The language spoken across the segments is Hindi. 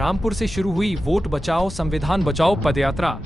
रामपुर से शुरू हुई वोट बचाओ संविधान बचाओ पदयात्रा।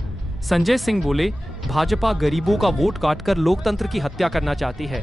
संजय सिंह बोले, भाजपा गरीबों का वोट काटकर लोकतंत्र की हत्या करना चाहती है।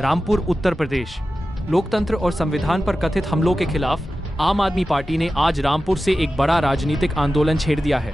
रामपुर, उत्तर प्रदेश। लोकतंत्र और संविधान पर कथित हमलों के खिलाफ आम आदमी पार्टी ने आज रामपुर से एक बड़ा राजनीतिक आंदोलन छेड़ दिया है।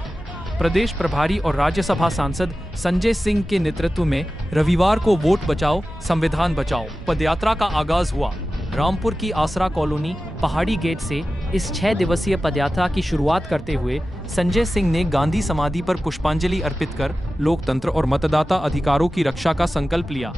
प्रदेश प्रभारी और राज्यसभा सांसद संजय सिंह के नेतृत्व में रविवार को वोट बचाओ संविधान बचाओ पदयात्रा का आगाज हुआ। रामपुर की आसरा कॉलोनी पहाड़ी गेट से इस 6 दिवसीय पदयात्रा की शुरुआत करते हुए संजय सिंह ने गांधी समाधि पर पुष्पांजलि अर्पित कर लोकतंत्र और मतदाता अधिकारों की रक्षा का संकल्प लिया।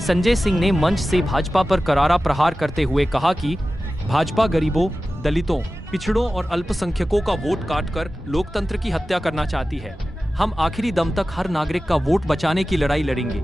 संजय सिंह ने मंच से भाजपा पर करारा प्रहार करते हुए कहा कि भाजपा गरीबों, दलितों, पिछड़ों और अल्पसंख्यकों का वोट काटकर लोकतंत्र की हत्या करना चाहती है। हम आखिरी दम तक हर नागरिक का वोट बचाने की लड़ाई लड़ेंगे।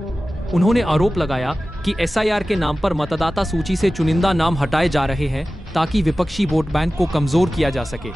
उन्होंने आरोप लगाया कि SIR के नाम पर मतदाता सूची से चुनिंदा नाम हटाए जा रहे हैं ताकि विपक्षी वोट बैंक को कमजोर किया जा सके।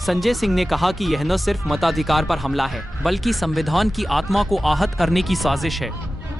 संजय सिंह ने कहा कि यह न सिर्फ मताधिकार पर हमला है, बल्कि संविधान की आत्मा को आहत करने की साजिश है।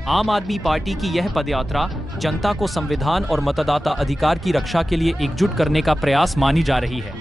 आम आदमी पार्टी की यह पदयात्रा जनता को संविधान और मतदाता अधिकार की रक्षा के लिए एकजुट करने का प्रयास मानी जा रही है।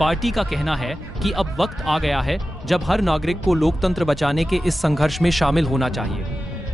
पार्टी का कहना है कि अब वक्त आ गया है जब हर नागरिक को लोकतंत्र बचाने के इस संघर्ष में शामिल होना चाहिए।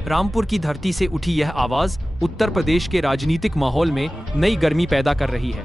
रामपुर की धरती से उठी यह आवाज उत्तर प्रदेश के राजनीतिक माहौल में नई गर्मी पैदा कर रही है।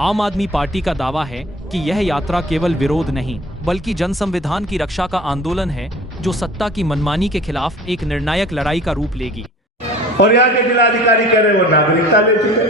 आम आदमी पार्टी का दावा है कि यह यात्रा केवल विरोध नहीं, बल्कि जन संविधान की रक्षा का आंदोलन है जो सत्ता की मनमानी के खिलाफ एक निर्णायक लड़ाई का रूप लेगी। और यहाँ के जिलाधिकारी कह रहे वो नागरिकता ले चुके,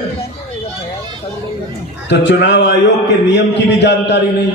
तो चुनाव आयोग के नियम की भी जानकारी नहीं।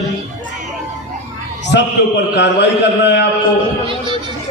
सबके ऊपर कार्रवाई करना है आपको।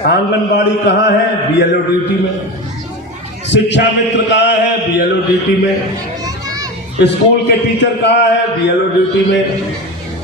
आंगनबाड़ी कहाँ है? BLO ड्यूटी में। शिक्षा मित्र कहाँ है? BLO ड्यूटी में। स्कूल के टीचर कहाँ है? BLO ड्यूटी में।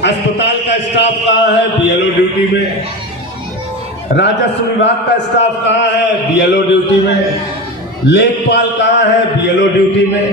अस्पताल का स्टाफ कहाँ है? BLO ड्यूटी में। राजस्व विभाग का स्टाफ कहाँ है? BLO ड्यूटी में। लेखपाल कहाँ है? BLO ड्यूटी में।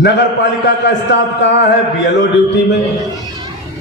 नगर पालिका का स्टाफ कहाँ है? BLO ड्यूटी में।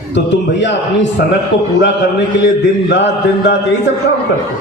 तो तुम भैया अपनी सनक को पूरा करने के लिए दिन रात यही सब काम करते हो।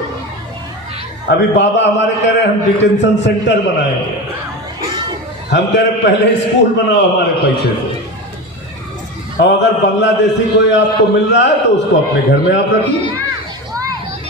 अभी बाबा हमारे कह रहे हैं हम डिटेंशन सेंटर बनाएंगे, हम कह रहे पहले स्कूल बनाओ हमारे पैसे से। और अगर बांग्लादेशी कोई आपको मिल रहा है तो उसको अपने घर में आप रखिए,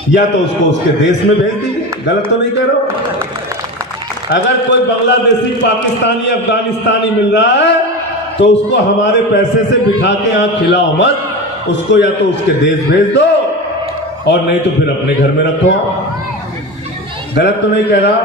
या तो उसको उसके देश में भेज दीजिए। गलत तो नहीं कह रहा हूं? अगर कोई बांग्लादेशी, पाकिस्तानी, अफगानिस्तानी मिल रहा है तो उसको हमारे पैसे से बिठा के यहाँ खिलाओ मत, उसको या तो उसके देश भेज दो और नहीं तो फिर अपने घर में रखो। गलत तो नहीं कह रहा,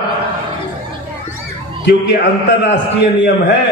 क्योंकि अंतरराष्ट्रीय नियम है।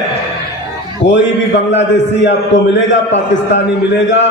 कोई भी बांग्लादेशी आपको मिलेगा, पाकिस्तानी मिलेगा,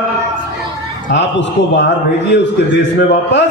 आप उसको बाहर भेजिए उसके देश में वापस।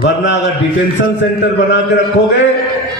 वरना अगर डिटेंशन सेंटर बना के रखोगे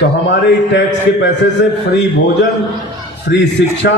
तो हमारे टैक्स के पैसे से फ्री भोजन, फ्री शिक्षा,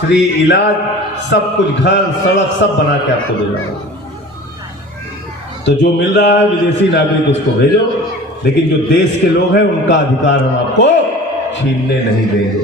फ्री इलाज, सब कुछ, घर, सड़क सब बना के आपको देना। तो जो मिल रहा है विदेशी नागरिक उसको भेजो, लेकिन जो देश के लोग हैं उनका अधिकार हम आपको छीनने नहीं देंगे।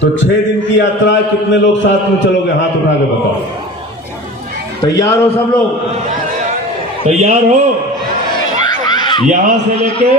तो 6 दिन की यात्रा, कितने लोग साथ में चलोगे? हाथ उठा के बताओ। तैयार हो सब लोग? तैयार हो? यहां से लेके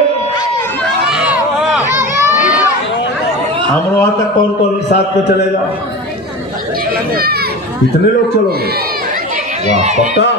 अमरोहा तक कौन कौन साथ में चलेगा? कितने लोग चलोगे? वाह, पक्का?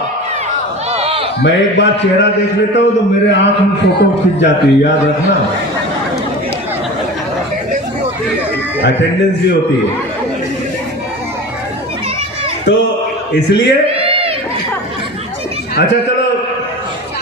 मैं एक बार चेहरा देख लेता हूं तो मेरे आंख में फोटो खिंच जाती है, याद रखना। अटेंडेंस भी होती है। तो इसलिए अच्छा चलो,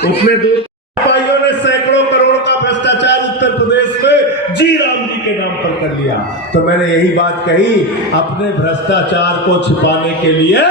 उतने दूर भाइयों ने सैकड़ों करोड़ का भ्रष्टाचार उत्तर प्रदेश में जी राम जी के नाम पर कर लिया। तो मैंने यही बात कही, अपने भ्रष्टाचार को छिपाने के लिए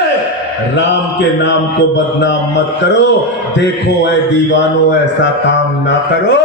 राम के नाम को बदनाम मत करो। देखो ऐ दीवानों, ऐसा काम ना करो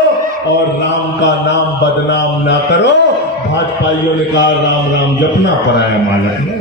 और राम का नाम बदनाम ना करो। भाजपाइयों ने कहा राम राम जपना पराया मालक ने।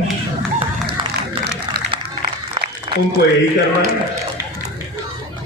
उनको यही करना है,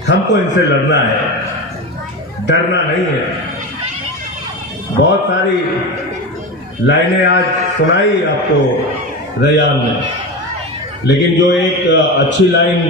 हमको इनसे लड़ना है, डरना नहीं है। बहुत सारी लाइनें आज सुनाई आपको रैयान ने, लेकिन जो एक अच्छी लाइन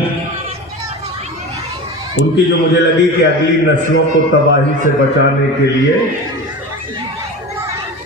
उनकी जो मुझे लगी कि अगली नस्लों को तबाही से बचाने के लिए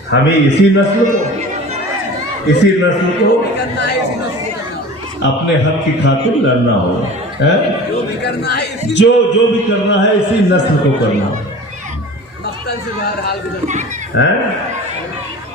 हमें इसी नस्ल को अपने हक की खातिर लड़ना हो, जो भी करना है इसी नस्ल को करना हो।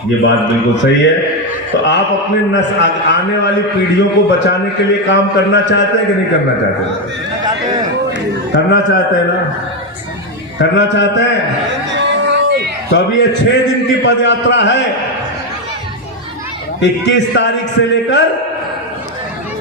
ये बात बिल्कुल सही है। तो आप अपने आने वाली पीढ़ियों को बचाने के लिए काम करना चाहते हैं कि नहीं करना चाहते? करना चाहते हैं ना? करना चाहते हैं। तो अभी ये 6 दिन की पदयात्रा है, 21 तारीख से लेकर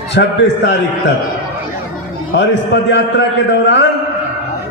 26 तारीख तक। और इस पदयात्रा के दौरान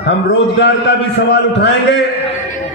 हम रोजगार का भी सवाल उठाएंगे,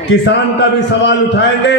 किसान का भी सवाल उठाएंगे,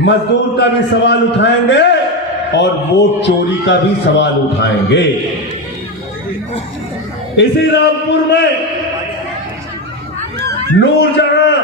मजदूर का भी सवाल उठाएंगे और वोट चोरी का भी सवाल उठाएंगे। इसी रामपुर में नूरजहां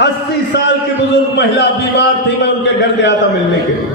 80 साल की बुजुर्ग महिला बीमार थी, मैं उनके घर गया था मिलने के लिए।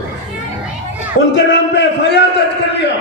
उनके नाम पे FIR दर्ज कर लिया।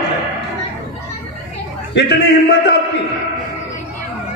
इतनी हिम्मत आपकी।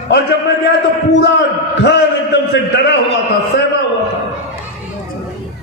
और जब मैं गया तो पूरा घर एकदम से डरा हुआ था, सहमा हुआ था,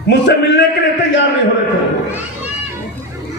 मुझसे मिलने के लिए तैयार नहीं हो रहे थे।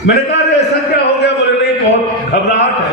मैंने कहा अरे ऐसा क्या हो गया? बोले नहीं, बहुत घबराहट है।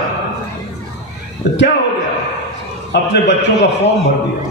तो क्या हो गया? अपने बच्चों का फॉर्म भर दिया।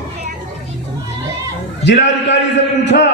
जिलाधिकारी से पूछा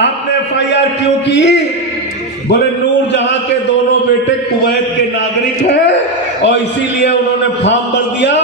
आपने FIR क्यों की? बोले नूरजहां के दोनों बेटे कुवैत के नागरिक हैं और इसीलिए उन्होंने फॉर्म भर दिया।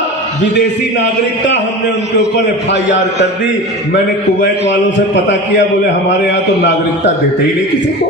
विदेशी नागरिक का हमने उनके ऊपर FIR कर दी। मैंने कुवैत वालों से पता किया, बोले हमारे यहाँ तो नागरिकता देते ही नहीं किसी को।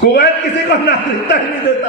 कुवैत किसी को नागरिकता ही नहीं देता।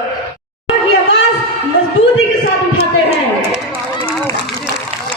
की आवाज मजबूती के साथ उठाते हैं।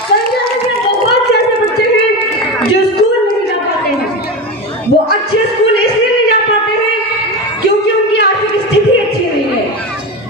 संजय में बहुत से ऐसे बच्चे हैं जो स्कूल नहीं जा पाते हैं। वो अच्छे स्कूल इसलिए नहीं जा पाते हैं क्योंकि उनकी आर्थिक स्थिति अच्छी नहीं है।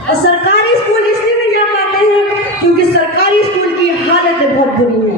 और सरकारी स्कूल इसलिए नहीं जा पाते हैं क्योंकि सरकारी स्कूल की हालत बहुत बुरी है।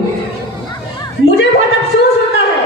मुझे बहुत अफसोस होता है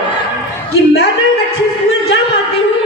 कि मैं तो एक अच्छे स्कूल जा पाती हूँ,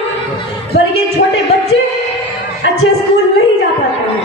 पर ये छोटे बच्चे अच्छे स्कूल नहीं जा पाते हैं,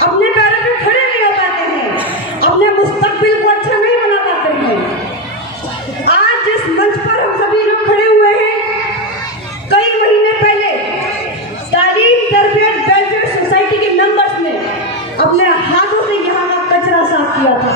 अपने पैरों पे खड़े नहीं हो पाते हैं, अपने मुस्तकबिल को अच्छा नहीं बना पाते हैं। आज जिस मंच पर हम सभी लोग खड़े हुए हैं, कई महीने पहले तालीम तरबियत वेलफेयर सोसाइटी के मेंबर्स ने अपने हाथों से यहाँ का कचरा साफ किया था।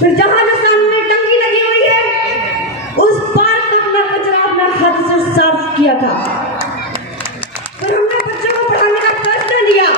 फिर जहाँ जो सामने टंकी लगी हुई है, उस पार्क का अपना कचरा अपने हाथ से साफ किया था। फिर हमने बच्चों को पढ़ाने का फैसला लिया।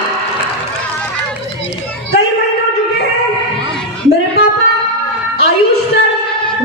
कई महीने हो चुके हैं, मेरे पापा, आयुष सर,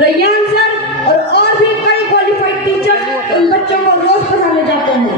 रैयान सर और भी कई क्वालिफाइड टीचर्स उन बच्चों को रोज पढ़ाने जाते हैं।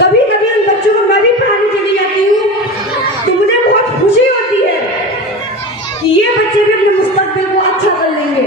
कभी कभी उन बच्चों को मैं भी पढ़ाने चली जाती हूँ, तो मुझे बहुत खुशी होती है कि ये बच्चे भी अपने मुस्तकबिल को अच्छा कर लेंगे,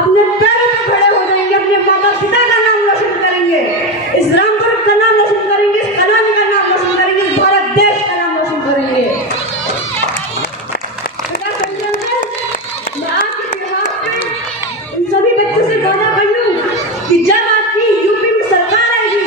अपने पैरों पर खड़े हो जाएंगे, अपने माता पिता का नाम रोशन करेंगे, इस रामपुर का नाम रोशन करेंगे, इस कॉलोनी का नाम रोशन करेंगे, इस भारत देश का नाम रोशन करेंगे। मैं आपके बिहार पे इन सभी बच्चों से वादा कर लूं कि जब आपकी यूपी में सरकार आएगी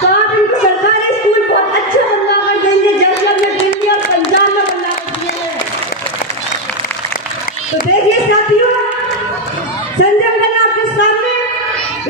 तो आप इनको सरकारी स्कूल बहुत अच्छा बनवा कर देंगे, जैसे हमने दिल्ली और पंजाब में बनवा कर दिए हैं। तो देखिए साथियों, संजय अंकल आपके सामने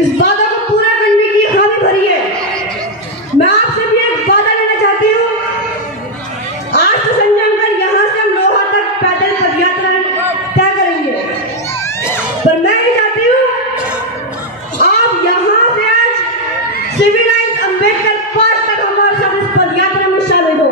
इस वादा को पूरा करने की हामी भरी है। मैं आपसे भी एक वादा लेना चाहती हूँ। आज तो संजय अंकल यहाँ से हम लोहा तक पैदल पदयात्रा तय करेंगे, पर मैं ये चाहती हूँ आप यहाँ से आज सिविल लाइन्स अंबेडकर पार्क तक हमारे साथ इस पदयात्रा में शामिल हो।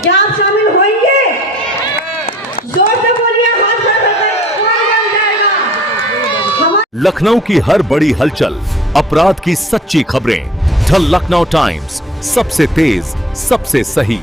क्या आप शामिल होंगे? जोर से बोलिए, हाथ खड़ा जाएगा। लखनऊ की हर बड़ी हलचल, अपराध की सच्ची खबरें, द लखनऊ टाइम्स, सबसे तेज, सबसे सही।